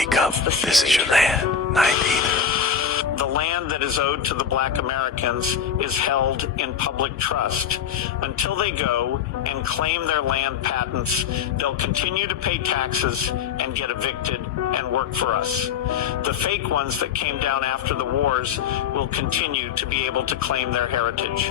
Wake up, this is your land, night either. The land that is owed to the Black Americans is held in public trust. Until they go and claim their land patents, they'll continue to pay taxes and get evicted and work for us. The fake ones that came down after the wars will continue to be able to claim their heritage.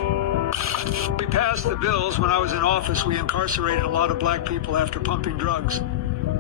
We passed the bills. When I was in office, we incarcerated a lot of black people after pumping drugs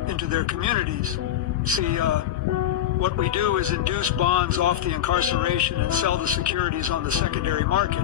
into their communities. See, what we do is induce bonds off the incarceration and sell the securities on the secondary market.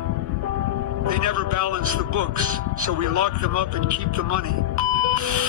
They never balance the books, so we lock them up and keep the money.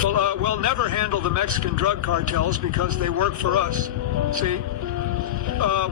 Well, we'll never handle the Mexican drug cartels because they work for us. See,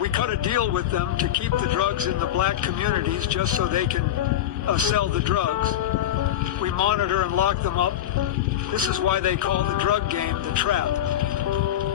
we cut a deal with them to keep the drugs in the black communities just so they can sell the drugs. We monitor and lock them up. This is why they call the drug game the trap.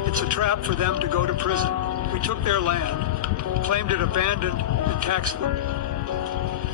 It's a trap for them to go to prison. We took their land, claimed it abandoned, and taxed them.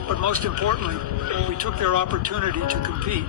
But most importantly, we took their opportunity to compete.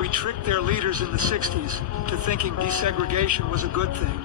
We tricked their leaders in the 60s to thinking desegregation was a good thing.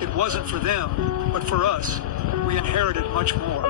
It wasn't for them, but for us. We inherited much more.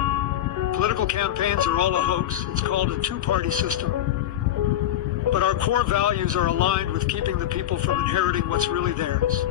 Political campaigns are all a hoax. It's called a two-party system. But our core values are aligned with keeping the people from inheriting what's really theirs.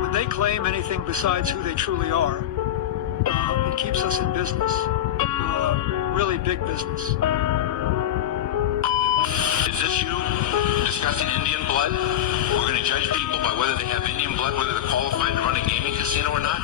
When they claim anything besides who they truly are, it keeps us in business, really big business. Is this you discussing Indian blood? We're going to judge people by whether they have Indian blood, whether they're qualified to run a gaming casino or not?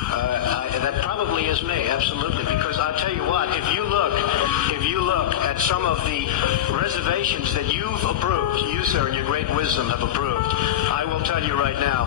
That probably is me, absolutely. Because I'll tell you what, if you look at some of the reservations that you've approved, you, sir, in your great wisdom have approved, I will tell you right now,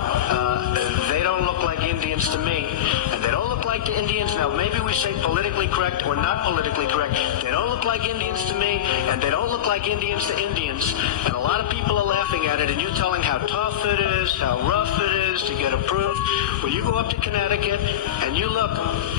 they don't look like Indians to me, and they don't look like the Indians. Now, maybe we say politically correct or not politically correct. They don't look like Indians to me, and they don't look like Indians to Indians. And a lot of people are laughing at it, and you're telling how tough it is, how rough it is to get approved. Well, you go up to Connecticut, and you look.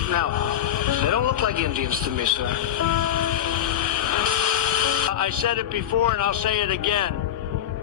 Now, they don't look like Indians to me, sir. I said it before, and I'll say it again.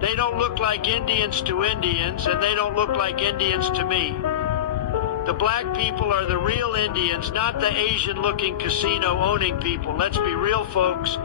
They don't look like Indians to Indians, and they don't look like Indians to me. The black people are the real Indians, not the Asian-looking casino-owning people. Let's be real, folks.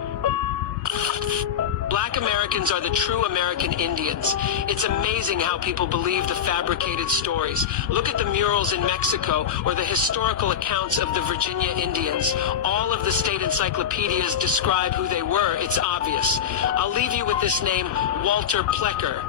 Black Americans are the true American Indians. It's amazing how people believe the fabricated stories. Look at the murals in Mexico or the historical accounts of the Virginia Indians. All of the state encyclopedias describe who they were. It's obvious. I'll leave you with this name, Walter Plecker.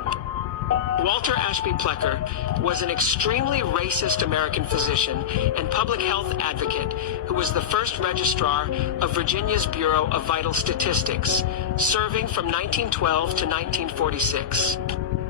Walter Ashby Plecker was an extremely racist American physician and public health advocate who was the first registrar of Virginia's Bureau of Vital Statistics, serving from 1912 to 1946.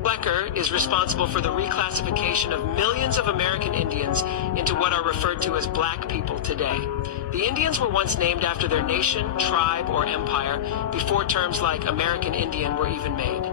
Plecker is responsible for the reclassification of millions of American Indians into what are referred to as black people today. The Indians were once named after their nation, tribe, or empire before terms like American Indian were even made.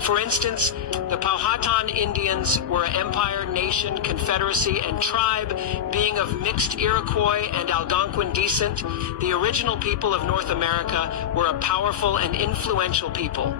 For instance, the Powhatan Indians were an empire, nation, confederacy, and tribe, being of mixed Iroquois and Algonquin descent. The original people of North America were a powerful and influential people.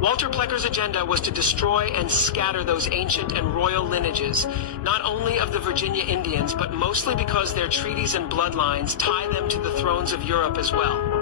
Walter Plecker's agenda was to destroy and scatter those ancient and royal lineages, not only of the Virginia Indians, but mostly because their treaties and bloodlines tie them to the thrones of Europe as well.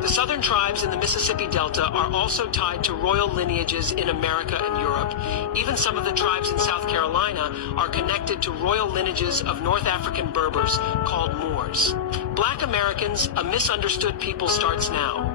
The southern tribes in the Mississippi Delta are also tied to royal lineages in America and Europe. Even some of the tribes in South Carolina are connected to royal lineages of North African Berbers called Moors. Black Americans, a misunderstood people, starts now.